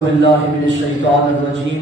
بالله من الشيطان الرجيم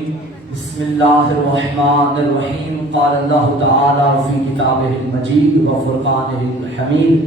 بسم الله الرحمن الرحيم قال الله تعالى في كتابه المجيد وفرقانه الحميد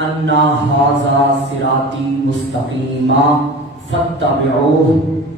أن هذا صراطي مستقيما فاتبعوه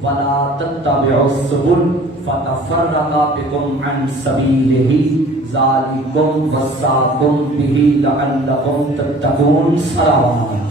ولا تتبعوا السبل فتفرق بكم عن سبيله ذلكم وصاكم به لعلكم تتقون صلوات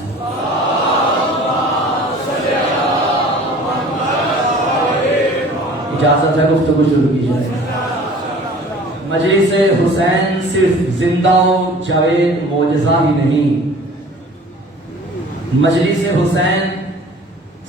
اجازت ہے گفتگو شروع کی جائے۔ مجلس حسین صرف زندہ و جاوید معجزہ ہی نہیں، مجلس حسین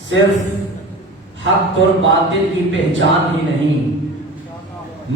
صرف حق اور باطل کی پہچان ہی نہیں،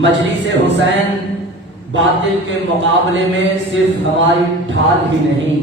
مجلس حسین باطل کے مقابلے میں صرف ہماری ڈھال ہی نہیں،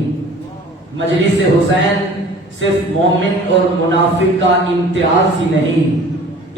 مجلس حسین صرف مومن اور منافق کا امتیاز ہی نہیں،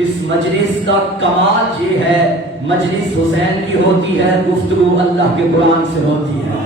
اس مجلس کا کمال یہ ہے مجلس حسین کی ہوتی ہے، گفتگو اللہ کے قرآن سے ہوتی ہے،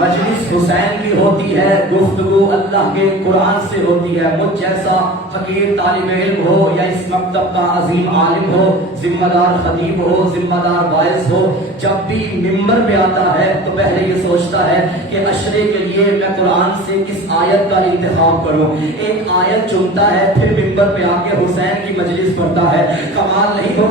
مجلس حسین کی ہوتی ہے، گفتگو اللہ کے قرآن سے ہوتی ہے۔ مجھ جیسا فقیر طالب علم ہو یا اس مکتب کا عظیم عالم ہو، ذمہ دار خطیب ہو، ذمہ دار باعث ہو، جب بھی ممبر پہ آتا ہے تو پہلے یہ سوچتا ہے کہ عشرے کے لیے میں قرآن سے کس آیت کا انتخاب کروں، ایک آیت چنتا ہے، پھر ممبر پہ آ کے حسین کی مجلس پڑھتا ہے۔ کمال نہیں ہو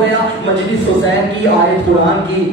گیا؟ مجلس حسین کی آیت قرآن کی،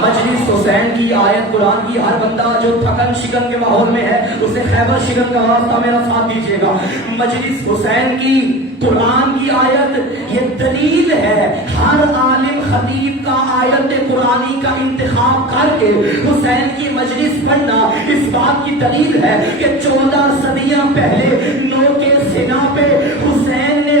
مجلس حسین کی آیت قرآن کی۔ ہر بندہ جو تھکن شکن کے ماحول میں ہے اسے خیبر شکن کا واسطہ میرا ساتھ دیجیے گا۔ مجلس حسین کی قرآن کی آیت یہ دلیل ہے، ہر عالم خطیب کا آیت قرآنی کا انتخاب کر کے حسین کی مجلس پڑھنا اس بات کی دلیل ہے کہ 14 صدیاں پہلے نو کے سنا پہ حسین نے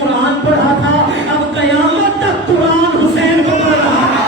قرآن پڑھا تھا، اب قیامت تک قرآن حسین کو پڑھ رہا ہے۔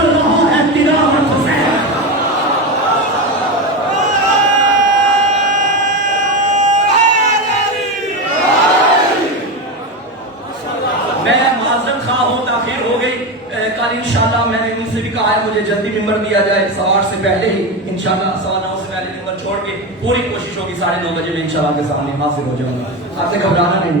مجھے جلدی ممبر دیا جائے، سوار سے پہلے ہی انشاءاللہ 9:15 سے پہلے ممبر چھوڑ کے پوری کوشش ہوگی 9:30 بجے میں انشاءاللہ کے سامنے حاضر ہو جاؤں گا، آپ سے گھبرانا نہیں۔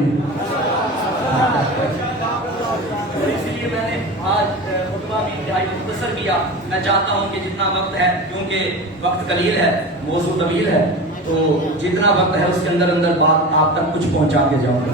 اسی لیے میں نے آج خطبہ بھی انتہائی مختصر کیا۔ میں چاہتا ہوں کہ جتنا وقت ہے، کیونکہ وقت قلیل ہے، موضوع طویل ہے، تو جتنا وقت ہے اس کے اندر اندر بات آپ تک کچھ پہنچا کے جاؤں گا۔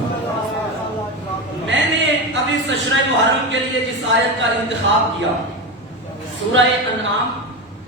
میں نے ابھی عشرہ محرم کے لیے جس آیت کا انتخاب کیا، سورہ انعام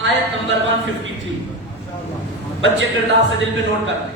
آیت نمبر 153، بچے کردار سے دل پہ نوٹ کر لیں۔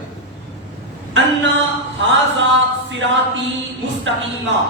انا ھذا صراطی مستقیما،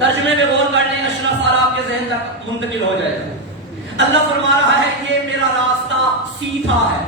ترجمے پہ غور کر لیں، اشرا سارا آپ کے ذہن تک منتقل ہو جائے گا۔ اللہ فرما رہا ہے یہ میرا راستہ سیدھا ہے،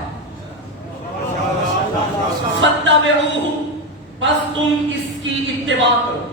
فاتبعوہ، بس تم اس کی اتباع کرو،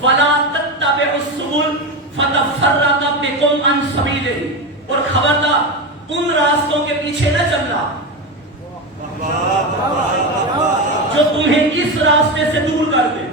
ولا تتبعوا السبل فتفرق بکم عن سبیلہ، اور خبردار ان راستوں کے پیچھے نہ چلنا جو تمہیں اس راستے سے دور کر دے۔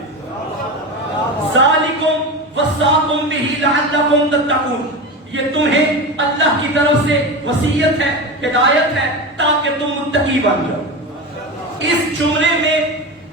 ذالکم وصاکم بہ لعلکم تتقون، یہ تمہیں اللہ کی طرف سے وصیت ہے، ہدایت ہے، تاکہ تم متقی بن جاؤ۔ اس جملے میں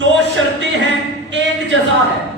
2 شرطیں ہیں، ایک جزا ہے۔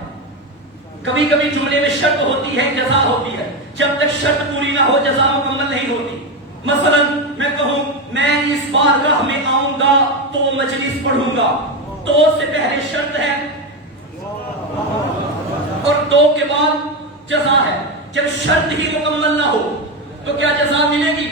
کبھی کبھی جملے میں شرط ہوتی ہے، جزا ہوتی ہے، جب تک شرط پوری نہ ہو جزا مکمل نہیں ہوتی۔ مثلا میں کہوں میں اس بارگاہ میں آؤں گا تو مجلس پڑھوں گا، تو سے پہلے شرط ہے اور 2 کے بعد جزا ہے۔ جب شرط ہی مکمل نہ ہو تو کیا جزا ملے گی؟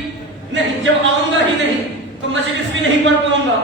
نہیں۔ جب آؤں گا ہی نہیں تو مجلس بھی نہیں پڑھ پاؤں گا۔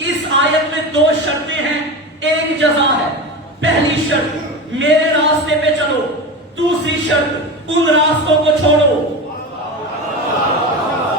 اس آیت میں 2 شرطیں ہیں، ایک جزا ہے۔ پہلی شرط میرے راستے پہ چلو، دوسری شرط ان راستوں کو چھوڑو،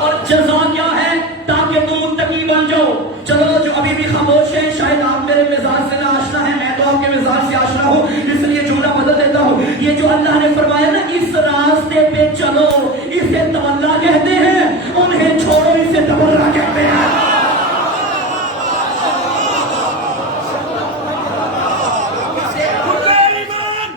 اور جزا کیا ہے؟ تاکہ تم متقی بن جاؤ۔ چلو جو ابھی بھی خاموش ہیں، شاید آپ میرے مزاج سے نہ آشنا ہے، میں تو آپ کے مزاج سے آشنا ہوں، اس لیے جملہ بدل دیتا ہوں۔ یہ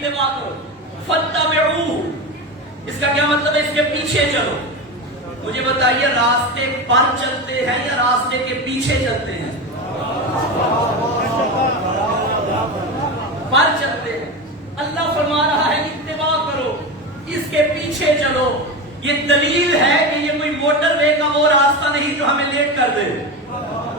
اتباع کرو. فاتبعوہ اس کا کیا مطلب ہے؟ اس کے پیچھے چلو. مجھے بتائیے راستے پر چلتے ہیں یا راستے کے پیچھے چلتے ہیں؟ پر چلتے ہیں. اللہ فرما رہا ہے اتباع کرو، اس کے پیچھے چلو. یہ دلیل ہے کہ یہ کوئی موٹر وے کا وہ راستہ نہیں جو ہمیں لیٹ کر دے.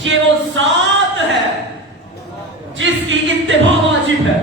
یہ وہ ذات ہے جس کی اتباع واجب ہے.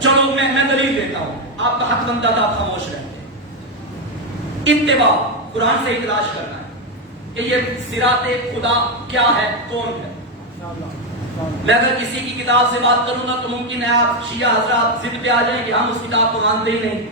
چلو میں دلیل دیتا ہوں، آپ کا حق بنتا تھا آپ خاموش رہتے. اتباع قرآن سے ہی تلاش کرنا ہے کہ یہ صراط خدا کیا ہے، کون ہے. میں اگر کسی کی کتاب سے بات کروں گا تو ممکن ہے آپ شیعہ حضرات ضد پہ آ جائیں کہ ہم اس کتاب کو مانتے ہی نہیں.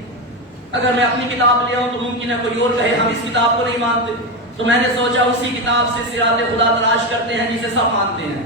اگر میں اپنی کتاب لے آؤں تو ممکن ہے کوئی اور کہے ہم اس کتاب کو نہیں مانتے. تو میں نے سوچا اسی کتاب سے صراط خدا تلاش کرتے ہیں جسے سب مانتے ہیں.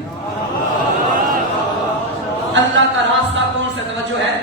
اللہ کا راستہ کون سا؟ توجہ ہے،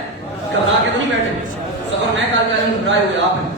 گھبرا کے تو نہیں بیٹھے سفر میں کل کا گھبرائے ہوئے آپ ہیں.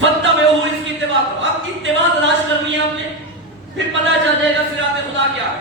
فاتبعوہ اس کی اتباع کرو. اب اتباع تلاش کرنی ہے آپ نے، پھر پتہ چل جائے گا صراط خدا کیا ہے.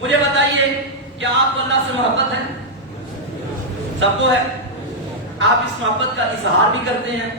مجھے بتائیے کیا آپ کو اللہ سے محبت ہے؟ سب کو ہے. آپ اس محبت کا اظہار بھی کرتے ہیں،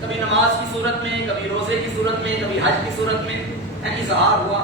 کبھی نماز کی صورت میں، کبھی روزے کی صورت میں، کبھی حج کی صورت میں اظہار ہوا.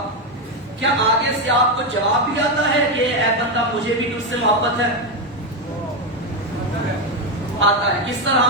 کیا آگے سے آپ کو جواب بھی آتا ہے کہ اے بندہ مجھے بھی تجھ سے محبت ہے؟ آتا ہے. کس طرح؟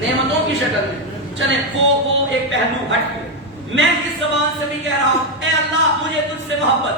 نعمتوں کی شکل میں. چلیں وہ ایک پہلو ہٹ کے میں اس زبان سے بھی کہہ رہا ہوں اے اللہ مجھے تجھ سے محبت.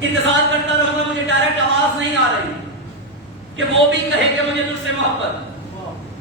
انتظار کرتا رہوں گا، مجھے ڈائریکٹ آواز نہیں آ رہی کہ وہ بھی کہے کہ مجھے تجھ سے محبت.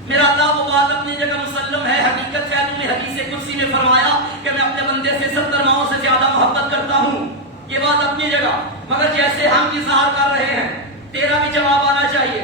میرا اللہ وہ بات اپنی جگہ مسلم ہے. حقیقت ہے، تم نے حدیث قدسی میں فرمایا کہ میں اپنے بندے سے 70 ماؤں سے زیادہ محبت کرتا ہوں. یہ بات اپنی جگہ، مگر جیسے ہم اظہار کر رہے ہیں تیرا بھی جواب آنا چاہیے.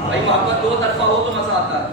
بھائی محبت دو طرفہ ہو تو مزہ آتا ہے.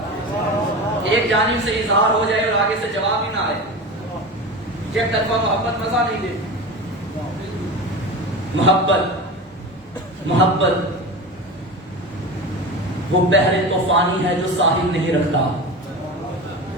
ایک جانب سے اظہار ہو جائے اور آگے سے جواب ہی نہ آئے، ایک طرفہ محبت مزہ نہیں دے. محبت وہ بحر طوفانی ہے جو ساحل نہیں رکھتا.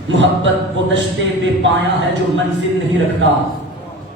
محبت وہ دشتے بے پایا ہے جو منزل نہیں رکھتا.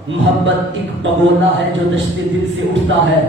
محبت ایک بگولا ہے جو دشتے دل سے اٹھتا ہے.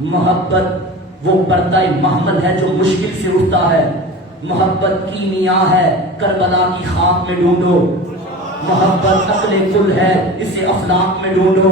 محبت وہ پردہ محمل ہے جو مشکل سے اٹھتا ہے. محبت کی میاں ہے کربلا کی خاک میں ڈھونڈو. محبت عقل کل ہے اسے افلاق میں ڈھونڈو.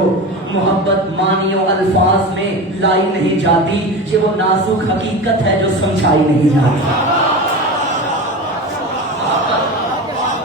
محبت معنی و الفاظ میں لائی نہیں جاتی، یہ وہ نازک حقیقت ہے جو سمجھائی نہیں جاتی.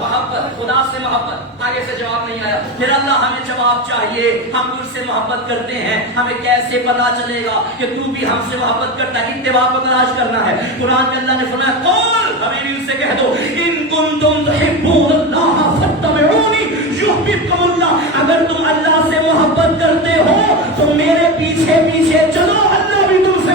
محبت خدا سے محبت. آگے سے جواب نہیں آیا. پھر اللہ ہمیں جواب چاہیے، ہم تجھ سے محبت کرتے ہیں، ہمیں کیسے پتا چلے گا کہ تو بھی ہم سے محبت کرتا ہے؟ اتباع کو تلاش کرنا ہے. قرآن میں اللہ نے فرمایا قول، ہمیں ان سے کہہ دو ان کنتم تحبون اللہ فاتبعونی یحببکم اللہ. اگر تم اللہ سے محبت کرتے ہو تو میرے پیچھے پیچھے چلو، اللہ بھی تم سے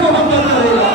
محبت کرے گا.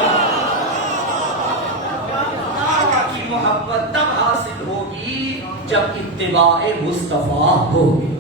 اللہ کی محبت تب حاصل ہوگی جب اتباع مصطفیٰ ہوگی.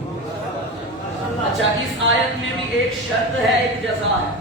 اچھا اس آیت میں بھی ایک شرط ہے، ایک جزا ہے.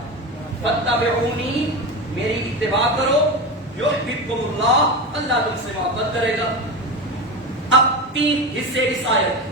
فاتبعونی میری اتباع کرو، یحببکم اللہ اللہ تم سے محبت کرے گا. اب 3 حصے اس آیت.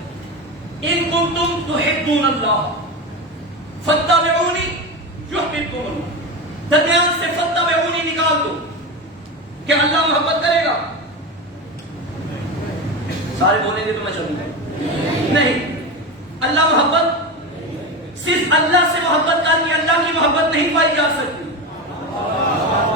ان کنتم تحبون اللہ فاتبعونی یحببکم اللہ. درمیان سے فاتبعونی نکال دو. کیا اللہ محبت کرے گا؟ سارے بولیں گے تو میں چلوں گا. نہیں. اللہ محبت صرف اللہ سے محبت کر کے اللہ کی محبت نہیں پائی جا سکتی.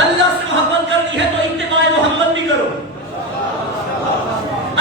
اللہ سے محبت کرنی ہے تو اتباع محمد بھی کرو.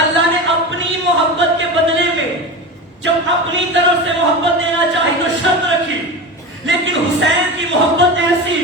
اللہ نے اپنی محبت کے بدلے میں جب اپنی طرف سے محبت دینا چاہی تو شرط رکھی، لیکن حسین کی محبت ایسی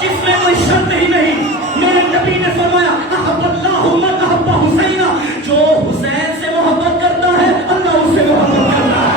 جس میں کوئی شرط ہی نہیں. میرے نبی نے فرمایا احب اللہ من احب حسین، جو حسین سے محبت کرتا ہے اللہ اس سے محبت کرتا ہے.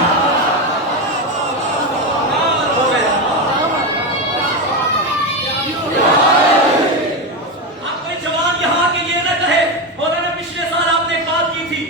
آپ کوئی جوان یہاں کے یہ نہ کہے مولانا پچھلے سال آپ نے ایک بات کی تھی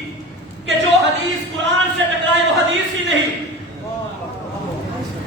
کہ جو حدیث قرآن سے ٹکرائے وہ حدیث ہی نہیں.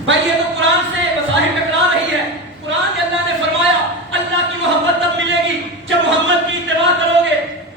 بھائی یہ تو قرآن سے بظاہر ٹکرا رہی ہے. قرآن کے اللہ نے فرمایا اللہ کی محبت تب ملے گی جب محمد کی اتباع کرو گے.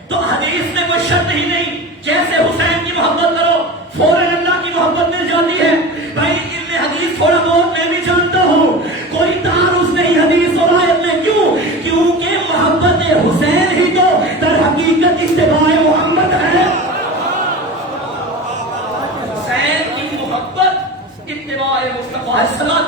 تو حدیث میں کوئی شرط ہی نہیں، جیسے حسین کی محبت کرو فوراً اللہ کی محبت مل جاتی ہے. بھائی علم حدیث تھوڑا بہت میں بھی جانتا ہوں.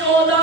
14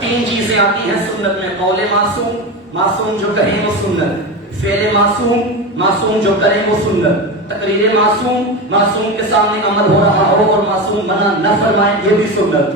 تین چیزیں آتی ہیں سنت میں: قول معصوم، معصوم جو کہیں وہ سنت; فعل معصوم، معصوم جو کریں وہ سنت; تقریر معصوم، معصوم کے سامنے عمل ہو رہا ہو اور معصوم منع نہ فرمائیں، یہ بھی سنت۔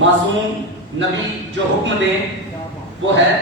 معصوم نبی جو حکم دے وہ ہے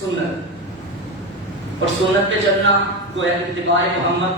سنت، اور سنت پہ چلنا گویا اتباع محمد،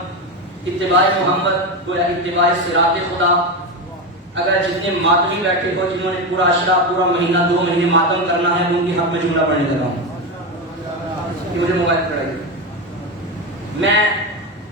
اتباع محمد گویا اتباع صراط خدا۔ اگر جتنے ماتمی بیٹھے ہو جنہوں نے پورا عشرہ، پورا مہینہ، 2 مہینے ماتم کرنا ہے، ان کے حق میں جملہ پڑھنے لگا ہوں کہ مجھے موبائل پڑھائیے۔ میں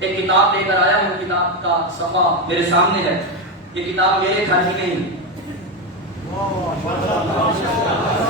ایک کتاب لے کر آیا ہوں، کتاب کا صفحہ میرے سامنے ہے۔ یہ کتاب میرے گھر کی نہیں،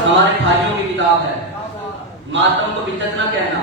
ہمارے بھائیوں کی کتاب ہے۔ ماتم کو بدعت نہ کہنا،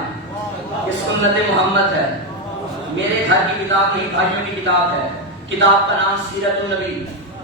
یہ سنت محمد ہے۔ میرے گھر کی کتاب نہیں، بھائیوں کی کتاب ہے۔ کتاب کا نام سیرت النبی،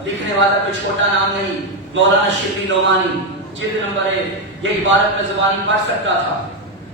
لکھنے والا کوئی چھوٹا نام نہیں، مولانا شبلی نعمانی، جلد نمبر 1۔ یہ عبارت میں زبانی پڑھ سکتا تھا،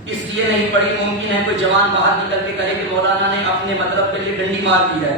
اس لیے نہیں پڑھی۔ ممکن ہے کوئی جوان باہر نکل کے کہے کہ مولانا نے اپنے مطلب کے لیے ڈنڈی مار دی ہے۔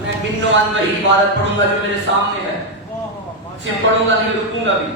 میں بنوان وہی عبارت پڑھوں گا جو میرے سامنے ہے، صرف پڑھوں گا نہیں، رکوں گا بھی۔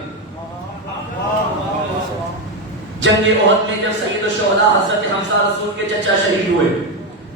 جنگ احد میں جب سید الشہداء حضرت حمزہ رسول کے چچا شہید ہوئے،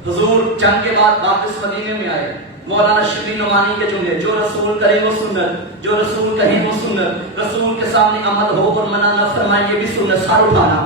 حضور جنگ کے بعد واپس مدینے میں آئے۔ مولانا شبلی نعمانی کے جملے: جو رسول کرے وہ سنت، جو رسول کہے وہ سنت، رسول کے سامنے عمل ہو اور منع نہ فرمائے، یہ بھی سنت۔ سر اٹھانا،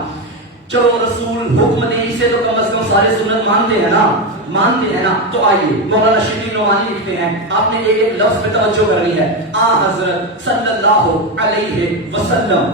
چلو رسول حکم دیں، اسے تو کم از کم سارے سنت مانتے ہیں نا، مانتے ہیں نا۔ تو آئیے مولانا شبلی نعمانی لکھتے ہیں، آپ نے ایک لفظ پہ توجہ کرنی ہے: آ حضرت صلی اللہ علیہ وسلم۔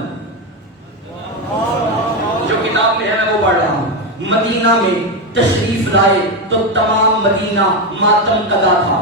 جو کتاب میں ہے میں وہ پڑھ رہا ہوں۔ مدینہ میں تشریف لائے تو تمام مدینہ ماتم قضا تھا۔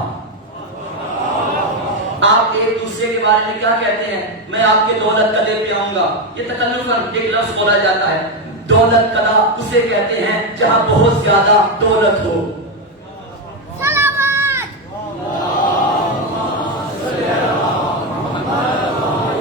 آپ ایک دوسرے کے بارے میں کیا کہتے ہیں؟ میں آپ کے دولت قدے پہ آؤں گا۔ یہ تکلفاً ایک لفظ بولا جاتا ہے۔ دولت قضا اسے کہتے ہیں جہاں بہت زیادہ دولت ہو۔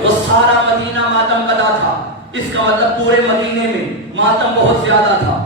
تو سارا مدینہ ماتم قضا تھا، اس کا مطلب پورے مدینے میں ماتم بہت زیادہ تھا۔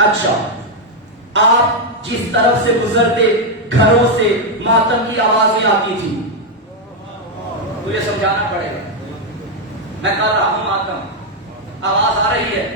اچھا، آپ جس طرف سے گزرتے گھروں سے ماتم کی آوازیں آتی تھی، تو یہ سمجھانا پڑے گا۔ میں کر رہا ہوں ماتم، آواز آ رہی ہے،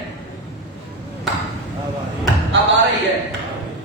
اب آ رہی ہے۔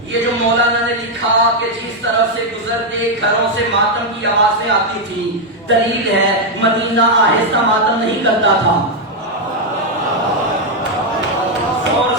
یہ جو مولانا نے لکھا کہ جس طرف سے گزرتے گھروں سے ماتم کی آوازیں آتی تھی، دلیل ہے مدینہ آہستہ ماتم نہیں کرتا تھا،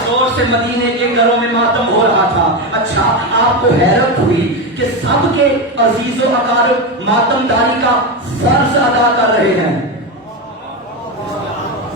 زور سے مدینے کے گھروں میں ماتم ہو رہا تھا۔ اچھا، آپ کو حیرت ہوئی کہ سب کے عزیز و اقارب ماتم داری کا فرض ادا کر رہے ہیں،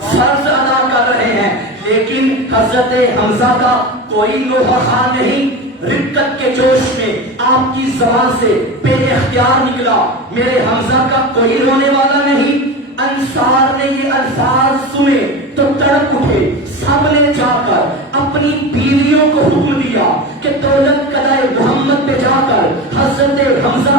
فرض ادا کر رہے ہیں، لیکن حضرت حمزہ کا کوئی نوحہ خان نہیں۔ رقت کے جوش میں آپ کی زبان سے بے اختیار نکلا، میرے حمزہ کا کوئی رونے والا نہیں۔ انصار نے یہ الفاظ سنے تو تڑپ اٹھے، سب نے جا کر اپنی بیویوں کو حکم دیا کہ دولت قضائے محمد پہ جا کر حضرت حمزہ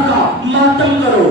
کا ماتم کرو۔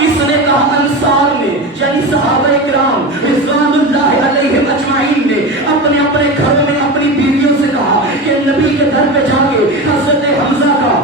کس نے کہا؟ انصار نے، یعنی صحابہ کرام رضوان اللہ علیہم اجمعین نے اپنے اپنے گھروں میں اپنی بیویوں سے کہا کہ نبی کے در پہ جا کے حضرت حمزہ کا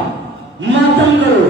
ماتم کرو۔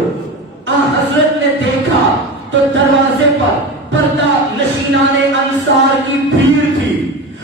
حضرت نے دیکھا تو دروازے پر پردہ نشینان انصار کی بھیڑ تھی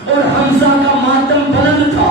اور حمزہ کا ماتم بلند تھا۔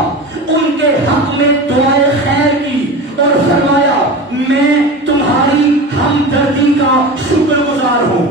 ان کے حق میں دعائے خیر کی اور فرمایا میں تمہاری ہمدردی کا شکر گزار ہوں،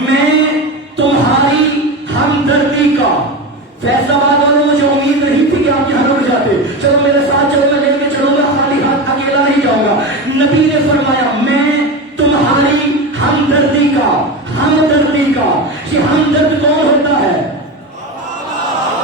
میں تمہاری ہمدردی کا۔ فیصل آباد والوں مجھے امید نہیں تھی کہ آپ یہاں رک جاتے، چلو میرے ساتھ چلو، میں لے کے چلوں گا، خالی ہاتھ اکیلا نہیں جاؤں گا۔ نبی نے فرمایا میں تمہاری ہمدردی کا، ہمدردی کا۔ یہ ہمدرد کون ہوتا ہے؟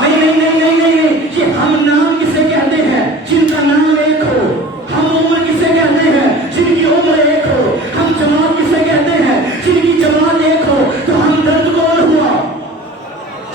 نہیں نہیں نہیں نہیں نہیں، یہ ہم نام کسے کہتے ہیں؟ جن کا نام ایک ہو۔ ہم عمر کسے کہتے ہیں؟ جن کی عمر ایک ہو۔ ہم جماعت کسے کہتے ہیں؟ جن کی جماعت ایک ہو۔ تو ہمدرد کون ہوا؟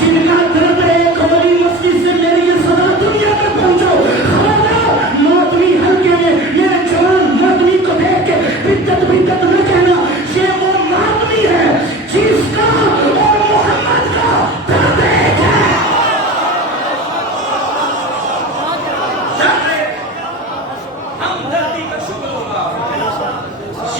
جن کا درد ایک ہو۔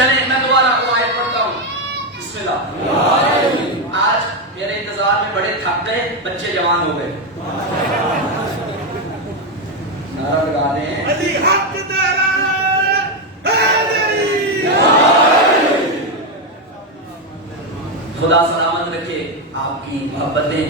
چلیں میں دوبارہ وہ آیت پڑھتا ہوں. بسم اللہ. آج میرے انتظار میں بڑے تھک گئے, بچے جوان ہو گئے. نعرہ لگا دیں علی حق تیرا خدا سلامت رکھے, آپ کی محبتیں,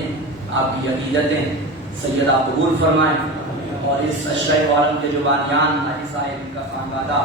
آپ کی عقیدتیں سیدہ قبول فرمائیں, اور اس اشرف عالم کے جو بانیان حاجی صاحب, ان کا خانوادہ,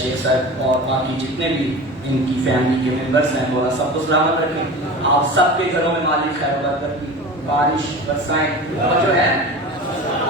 شیخ صاحب اور باقی جتنے بھی ان کی فیملی کے ممبرس ہیں, مولا سب کو سلامت رکھیں. آپ سب کے گھروں میں مالک خیر و برکت کی بارش برسائیں. اور جو ہے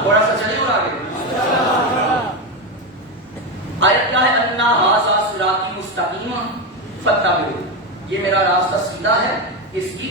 تھوڑا سا چلیے اور آگے آیت کیا ہے, انا ھذا صراطی مستقیم فاتبعوہ, یہ میرا راستہ سیدھا ہے, اس کی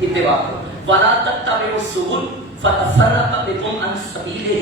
اتباع کرو. ولا تتبعوا السبل فتفرق بکم عن سبیلہ,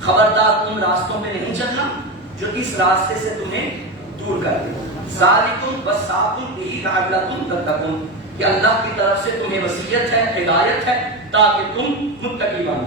خبردار تم راستوں میں نہیں چلنا جو اس راستے سے تمہیں دور کر دے. ذالکم وصاکم بہ لعلکم تتقون, کہ اللہ کی طرف سے تمہیں وصیت ہے, ہدایت ہے, تاکہ تم متقی بنو.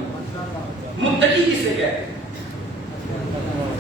متقی کسے کہتے ہیں؟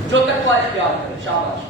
جو تقوی اختیار کرے. شاباش.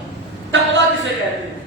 تقوی کسے کہتے ہیں؟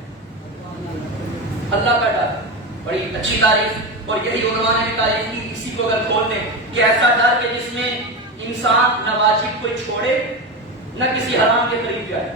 اللہ کا ڈر. بڑی اچھی تعریف, اور یہی علماء نے تعریف کی. اسی کو اگر کھول لیں کہ ایسا ڈر کہ جس میں انسان نہ واجب کوئی چھوڑے نہ کسی حرام کے قریب جائے.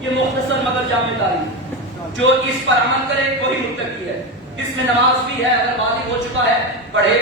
یہ مختصر مگر جامع تعریف. جو اس پر عمل کرے وہی متقی ہے. اس میں نماز بھی ہے, اگر بالغ ہو چکا ہے پڑھے,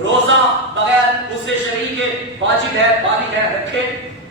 روزہ بغیر اس سے شرعی کے واجب ہے, بالغ ہے رکھے,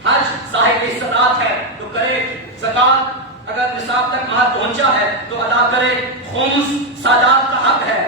حج صاحب استطاعت ہے تو کرے, زکات اگر نصاب تک مال پہنچا ہے تو ادا کرے, خمس سادات کا حق ہے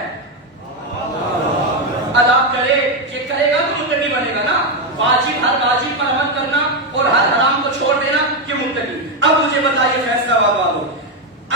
ادا کرے. یہ کرے گا تو متقی بنے گا نا. واجب, ہر واجب پر عمل کرنا اور ہر حرام کو چھوڑ دینا, یہ متقی. اب مجھے بتائیے فیصلہ والو,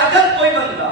اگر کوئی بندہ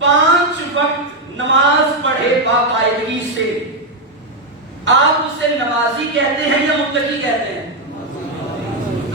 5 وقت نماز پڑھے باقاعدگی سے, آپ اسے نمازی کہتے ہیں یا متقی کہتے ہیں؟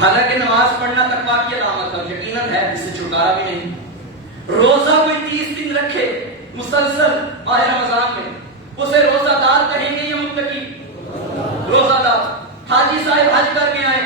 حالانکہ نماز پڑھنا تقویٰ کی علامت ہے, یقیناً ہے, اس سے چھٹکارا بھی نہیں. روزہ کوئی 30 دن رکھے مسلسل ماہ رمضان میں, اسے روزہ دار کہیں گے یا متقی؟ روزہ دار. حاجی صاحب حج کر کے آئے,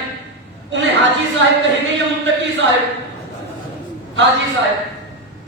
انہیں حاجی صاحب کہیں گے یا متقی صاحب؟ حاجی صاحب.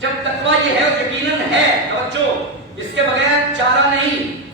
جب تقویٰ یہ ہے اور یقیناً ہے, توجہ, اس کے بغیر چارہ نہیں,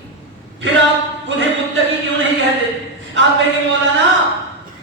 پھر آپ انہیں متقی کیوں نہیں کہتے؟ آپ کہیں گے مولانا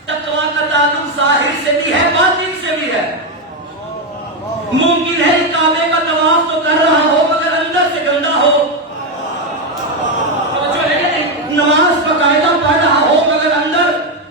تقویٰ کا تعلق ظاہر سے بھی ہے, باطن سے بھی ہے. ممکن ہے کعبے کا طواف تو کر رہا ہو مگر اندر سے گندا ہو, نماز باقاعدہ پڑھ رہا ہو مگر اندر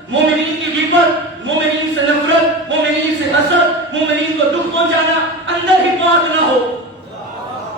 مومنین کی غیبت, مومنین سے نفرت, مومنین سے حسد, مومنین کو دکھ پہنچانا اندر ہی پاک نہ ہو,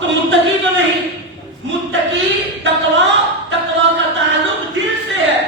تو متقی تو نہیں. متقی تقویٰ کا تعلق دل سے ہے,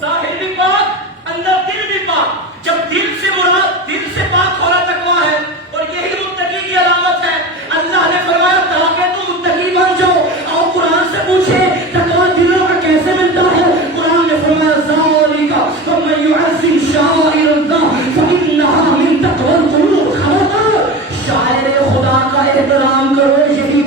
ظاہر بھی پاک اندر دل بھی پاک. جب دل سے مراد دل سے پاک ہونا تقویٰ ہے, اور یہی متقی کی علامت ہے. اللہ نے فرمایا تاکہ تم متقی بن جاؤ. اور قرآن سے پوچھے تقویٰ دلوں کا کیسے ملتا ہے؟ قرآن نے فرمایا ذالک ومن یعظم شعائر اللہ فإنها من تقوی القلوب. خبردار, شاعر خدا کا احترام کرو, یہی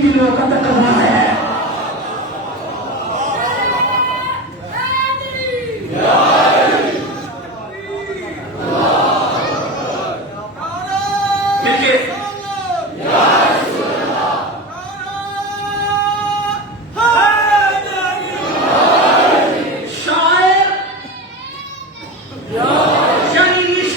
دلوں کا تقویٰ ہے.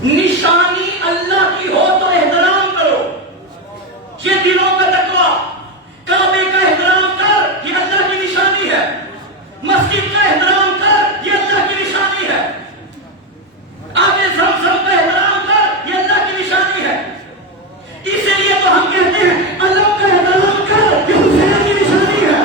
نشانی اللہ کی ہو تو احترام کرو, یہ دلوں کا تقویٰ. کعبے کا احترام کر, یہ اللہ کی نشانی ہے. مسجد کا احترام کر, یہ اللہ کی نشانی ہے. آب زمزم کا احترام کر, یہ اللہ کی نشانی ہے. اسی لیے تو ہم کہتے ہیں علم کا احترام کر, یہ حسین کی نشانی ہے.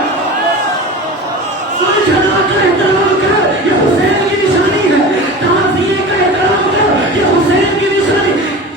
سلجھنا کا احترام کر, یہ حسین کی نشانی ہے. تعزیے کا احترام کر, یہ حسین کی نشانی.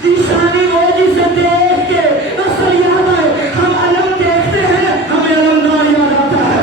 نشانی وہ جسے دیکھ کے اصل یاد آئے. ہم علم دیکھتے ہیں, ہمیں علمدار یاد آتا ہے.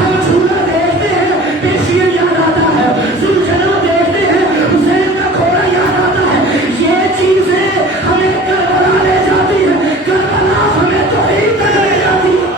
ہم جھولا دیکھتے ہیں, پیشین یاد آتا ہے. سلجھنا دیکھتے ہیں, حسین کا کھوڑا یاد آتا ہے. یہ چیزیں ہمیں کربلا لے جاتی ہے. کربلا ہمیں توحید تک لے جاتی ہے.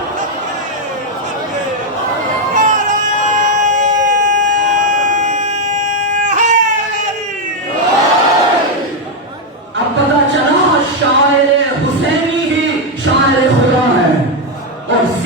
اب پتا چلا شاعر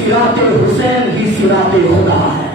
صراط حسین ہی صراط خدا ہے.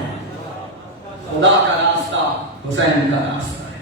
خدا کا راستہ حسین کا راستہ ہے.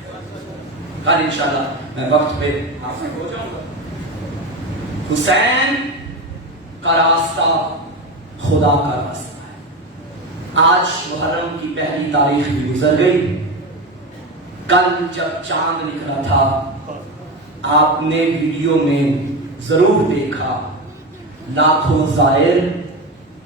کل انشاءاللہ میں وقت پہ آپ سے ہو جاؤں گا. حسین کا راستہ خدا کا راستہ ہے. آج محرم کی پہلی تاریخ بھی گزر گئی. کل جب چاند نکلا تھا آپ نے ویڈیو میں ضرور دیکھا لاکھوں زائر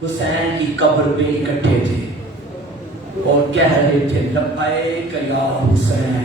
حسین کی قبر پہ اکٹھے تھے اور کہہ رہے تھے لبیک یا حسین.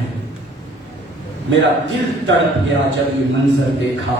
میرا دل تڑپ گیا جب یہ منظر دیکھا.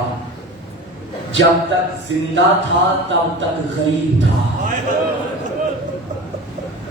جب تک زندہ تھا تب تک غریب تھا،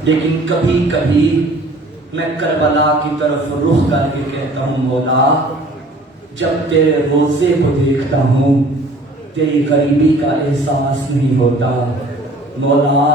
لیکن کبھی کبھی میں کربلا کی طرف رخ کر کے کہتا ہوں مولا جب تیرے روزے کو دیکھتا ہوں تیری غریبی کا احساس نہیں ہوتا. مولا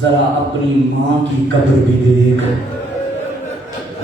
ذرا اپنی ماں کی قبر بھی دیکھ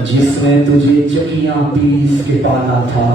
جس نے تجھے چکیاں پیس کے پالا تھا،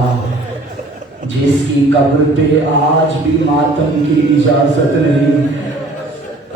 جس کی قبر پہ آج بھی ماتم کی اجازت نہیں.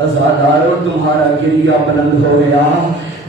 عزادارو تمہارا گریہ بلند ہو گیا.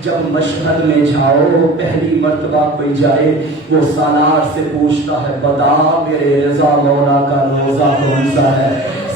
جب مشہد میں جاؤ پہلی مرتبہ کوئی جائے وہ سالار سے پوچھتا ہے بتا میرے رضا مولا کا روزہ کون سا ہے.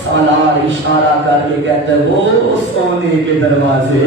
سالار اشارہ کر کے کہتے ہیں وہ سونے کے دروازے،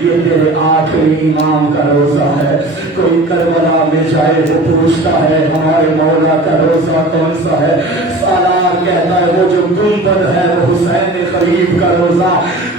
یہ تیرے آخری امام کا روزہ ہے. کوئی کربلا میں جائے وہ پوچھتا ہے ہمارے مولا کا روزہ کون سا ہے. سالار کہتا ہے وہ جو گنبد ہے وہ حسین قریب کا روزہ.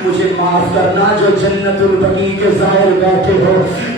مجھے معاف کرنا جو جنت البقیع کے زائر بیٹھے ہو،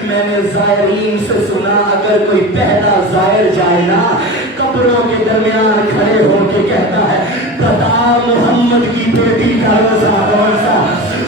میں نے زائرین سے سنا اگر کوئی پہلا زائر جائے نا قبروں کے درمیان کھڑے ہو کے کہتا ہے بتا محمد کی بیٹی کا روزہ کون سا.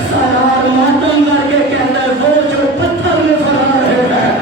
سالار ماتم کر کے کہتا ہے وہ جو پتھر میں فرا رہے ہیں.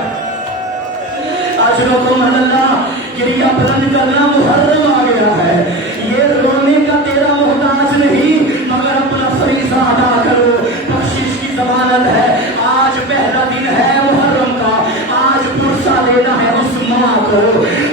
اجرکم اللہ گریہ بلند کرنا محرم آ گیا ہے. یہ رونے کا تیرا محتاج نہیں مگر اپنا فریضہ ادا کرو. بخشش کی ضمانت ہے. آج پہلا دن ہے محرم کا. آج پرسہ لینا ہے اس ماں کو.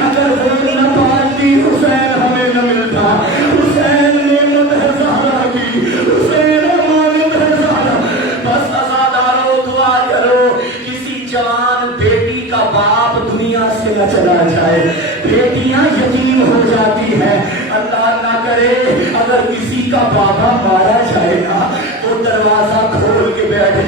اگر وہ نہ پالتی حسین ہمیں نہ ملتا. حسین نعمت ہے زہرا کی، حسین امانت ہے زہرا. بس عزادارو دعا کرو کسی جوان بیٹی کا باپ دنیا سے نہ چلا جائے. بیٹیاں یتیم ہو جاتی ہیں. اللہ نہ کرے اگر کسی کا بابا مارا جائے گا تو دروازہ کھول کے بیٹھ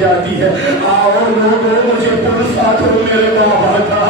جاتی ہے آؤ لوگوں مجھے پرسہ کرو میرے بابا کا.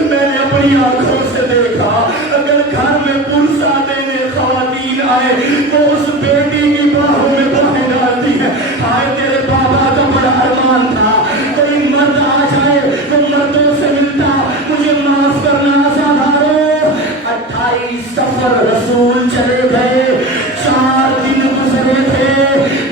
میں نے اپنی آنکھوں سے دیکھا اگر گھر میں پرسہ دینے خواتین آئے تو اس بیٹی کی باہوں میں باہیں ڈالتی ہے. ہائے تیرے بابا کا بڑا ارمان تھا کوئی مرد آ جائے تو مردوں سے ملتا. مجھے معاف کرنا عزادارو. 28 سفر رسول چلے گئے، 4 دن گزرے تھے.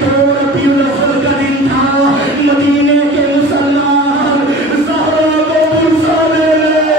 2 ربیع الاول کا دن تھا. مدینے کے مسلمان زہرا کو پرسہ لے لے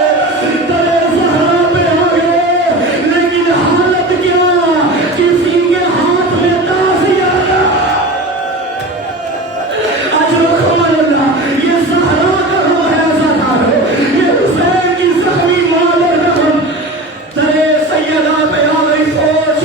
تلے زہرا پہ آ گئے. لیکن حالت کیا کسی کے ہاتھ میں تازیہ اجرکم اللہ. یہ زہرا کا روح ہے عزادارو. یہ حسین کی زخمی مال رحم تلے سیدہ پہ آ گئی فوج.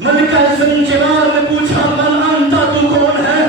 ملکہ زنجبار نے پوچھا من انتا تو کون ہے.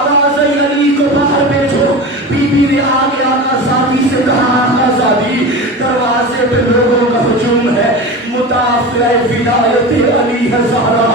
آواز علی کو باہر بھیجو. بی بی نے آگے آقا زادی سے کہا آقا زادی دروازے پہ لوگوں کا ہجوم ہے. متافع ولایت علی ہے زہرا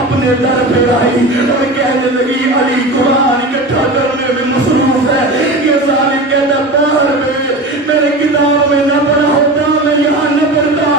اپنے در پہ آئی اور کہنے لگی علی قرآن اکٹھا کرنے میں مصروف ہے. یہ ظالم کہتا باہر میں میرے کتاب میں نہ پڑھا ہوتا میں یہاں نہ پڑھتا.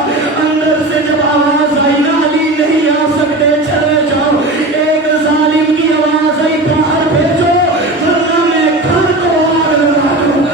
اندر سے جب آواز آئی نا علی نہیں آ سکتے چلے جاؤ. ایک ظالم کی آواز آئی باہر بھیجو ورنہ میں گھر کو آگ لگا دوں.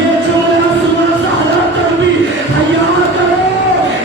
یہ جملہ سنا زہرا تب بھی حیا کرو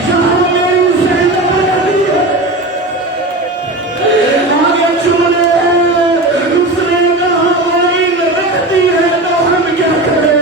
یہاں میری زینب رہتی ہے. آگے جملے اس نے کہا وہی رہتی ہے تو ہم کیا کریں.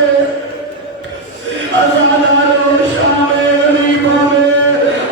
عزادارو شام غریبوں میں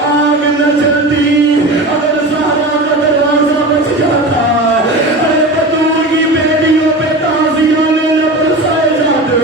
آگ نہ جلتی اگر زہرا کا دروازہ بچ جاتا. ارے بطول کی بیٹیوں پہ تازیہ میں نہ برسائے جاتے.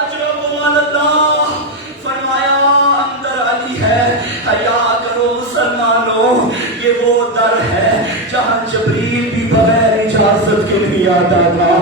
اجرکم اللہ فرمایا اندر علی ہے. حیا کرو مسلمانوں. یہ وہ در ہے جہاں جبریل بھی بغیر اجازت کے نہیں نہیں آتا تھا.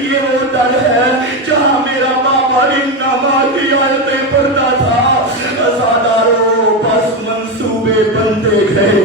یہ وہ در ہے جہاں میرا بابا ان نماز کی آیتیں پڑھتا تھا. ازاداروں بس منصوبے بنتے گئے,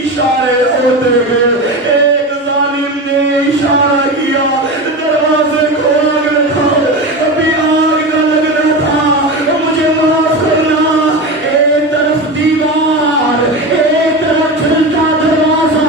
اشارے ہوتے گئے. ایک ظالم نے اشارہ کیا, دروازے کھول رکھا, ابھی آگ نہ لگنا تھا, مجھے معاف کرنا. ایک طرف دیوار, ایک طرف جھلتا دروازہ,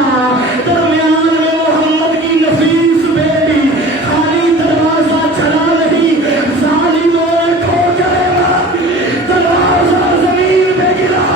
درمیان میں محمد کی نفیس بیٹی. خالی دروازہ چلا نہیں, ظالموں نے ٹھوکرے ماری, دروازہ زمین پہ گرا.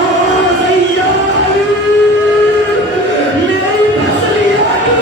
آواز آئی, یا علی, میری پسلی آئی.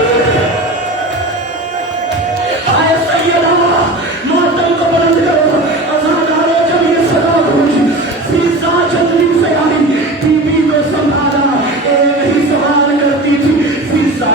آئے سیدہ, ماتم کو بلند کرو. ازاداروں جب یہ صدا گونجی, فیضا جلدی سے آئی, بی بی کو سنبھالا. ایک ہی سوال کرتی تھی, فیضا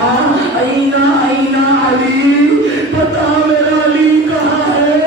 اینا اینا علی, بتا میرا علی کہاں ہے.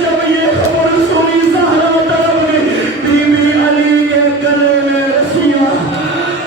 جب یہ خبر سنی زہرا طرف گئی, بی بی علی کے گلے میں رسیاں,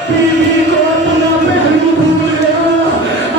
بی بی کو اپنا پہلو بھول گیا.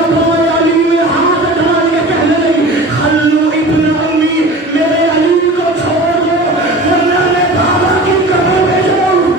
ابا علی میں ہاتھ ڈال کے کہنے لگی, خلو ابن امی, میرے علی کو چھوڑ دو ورنہ میں بابا کی قبر میں جاؤں.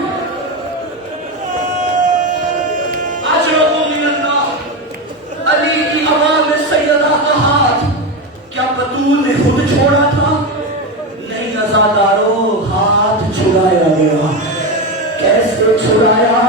اجرؤ من اللہ. علی کی آواز میں سیدہ کا ہاتھ. کیا بطول نے خود چھوڑا تھا؟ نہیں ازاداروں, ہاتھ چھڑایا گیا. کیسے چھڑایا؟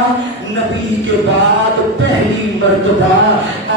نبی کے بعد پہلی مرتبہ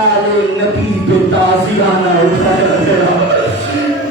آل نبی پہ تازیانہ اٹھایا گیا.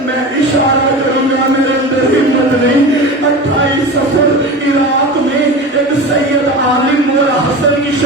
میں اشارہ کروں گا, میرے اندر ہمت نہیں. 28 سفر عراق میں ایک سید عالم مولا حسن کی